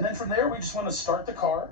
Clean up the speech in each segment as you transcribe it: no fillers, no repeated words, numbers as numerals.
And then from there, we just want to start the car.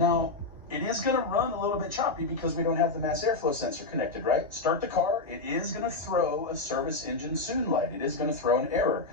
Now, it is going to run a little bit choppy because we don't have the mass airflow sensor connected, right? Start the car. It is going to throw a service engine soon light. It is going to throw an error.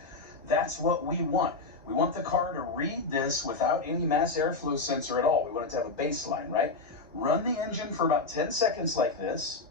That's what we want. We want the car to read this without any mass airflow sensor at all. We want it to have a baseline, right? Run the engine for about 10 seconds like this.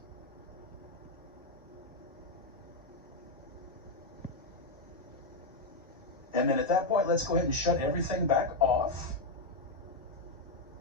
And then at that point, let's go ahead and shut everything back off.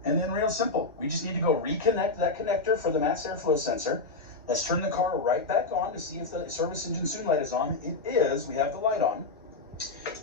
And then real simple, we just need to go reconnect that connector for the mass airflow sensor. Let's turn the car right back on to see if the service engine soon light is on. It is. We have the light on.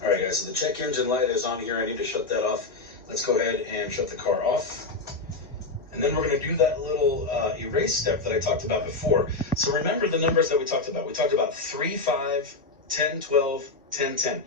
All right, guys, so the check engine light is on here. I need to shut that off. Let's go ahead and shut the car off. And then we're going to do that little erase step that I talked about before. So remember the numbers that we talked about. We talked about 3, 5, 10, 12, 10, 10.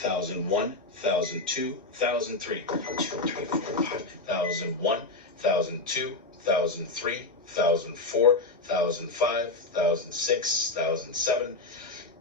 1001, 1002, 1003, 1001, 1002, 1003, 1004, 1005, 1006, 1007,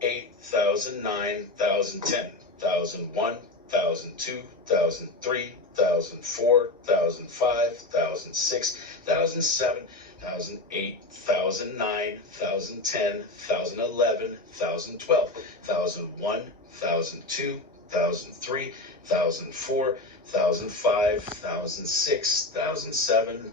8009, 1010, 1001, 1002, 1003, 1004, 1005, 1006, 1007, 1008, 1009, 1010, 1011, 1012, 1001, 1002, 1003, 1004, 1005, 1006, 1007,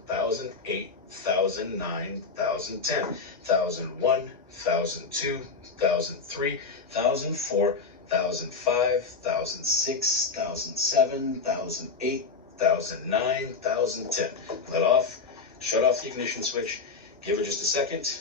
1008, 1009, 1010, 1001, 1002, 1003, 1004, 1005, 1006, 1007, 1008, 1009, 1010. Let off, shut off the ignition switch, give it just a second,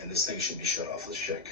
and this thing should be shut off. Let's check.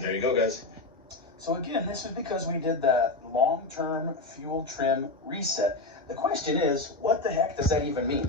There you go, guys. So again, this is because we did that long-term fuel trim reset. The question is, what the heck does that even mean?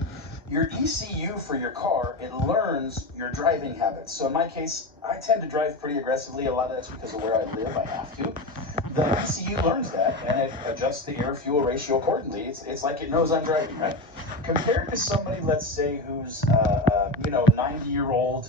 Your ECU for your car, it learns your driving habits. So in my case, I tend to drive pretty aggressively. A lot of that's because of where I live. I have to. The ECU learns that, and it adjusts the air-fuel ratio accordingly. It's like it knows I'm driving, right? Compared to somebody, let's say, who's 90-year-old,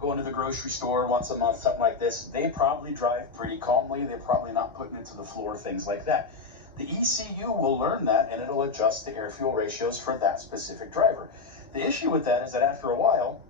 going to the grocery store once a month, something like this, they probably drive pretty calmly. They're probably not putting it to the floor, things like that. The ECU will learn that, and it'll adjust the air-fuel ratios for that specific driver. The issue with that is that after a while,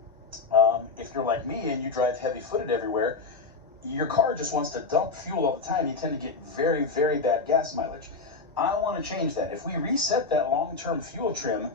if you're like me and you drive heavy-footed everywhere, your car just wants to dump fuel all the time. You tend to get very, very bad gas mileage. I want to change that. If we reset that long-term fuel trim,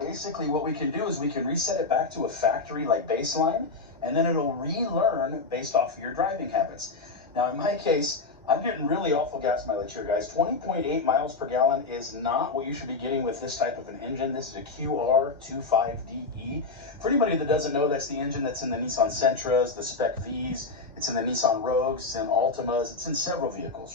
basically what we can do is we can reset it back to a factory-like baseline, and then it'll relearn based off of your driving habits. Now, in my case, I'm getting really awful gas mileage here, guys. 20.8 miles per gallon is not what you should be getting with this type of an engine. This is a QR25DE. For anybody that doesn't know, that's the engine that's in the Nissan Sentras, the Spec Vs, it's in the Nissan Rogues, it's in Altimas, it's in several vehicles,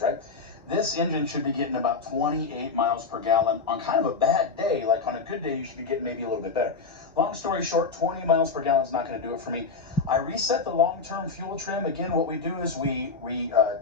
right? This engine should be getting about 28 miles per gallon. On kind of a bad day, like on a good day, you should be getting maybe a little bit better. Long story short, 20 miles per gallon is not going to do it for me. I reset the long-term fuel trim. Again, what we do is we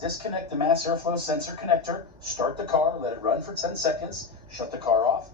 disconnect the mass airflow sensor connector, start the car, let it run for 10 seconds, shut the car off,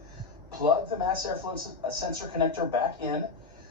plug the mass airflow sensor connector back in,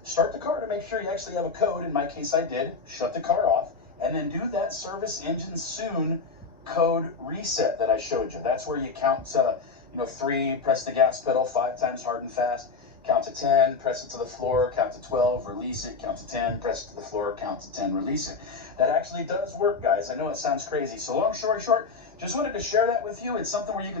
start the car to make sure you actually have a code. In my case, I did. Shut the car off, and then do that service engine soon code reset that I showed you. That's where you count 3, press the gas pedal 5 times hard and fast, count to 10, press it to the floor, count to 12, release it, count to 10, press it to the floor, count to 10, release it. That actually does work, guys. I know it sounds crazy. So long story short, just wanted to share that with you. It's something where you can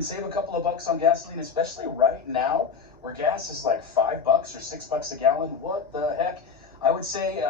save a couple of bucks on gasoline, especially right now where gas is like $5 or $6 a gallon. What the heck? I would say,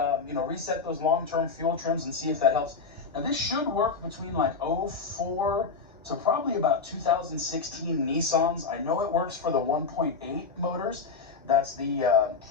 reset those long-term fuel trims and see if that helps. Now, this should work between like 04 to probably about 2016 Nissans. I know it works for the 1.8 motors. That's the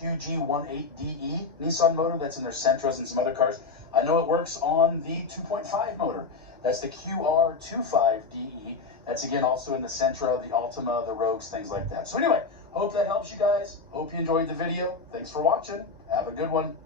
QG18DE Nissan motor that's in their Sentras and some other cars. I know it works on the 2.5 motor. That's the QR25DE. That's, again, also in the Sentra, the Altima, the Rogues, things like that. So anyway, hope that helps you guys. Hope you enjoyed the video. Thanks for watching. Have a good one.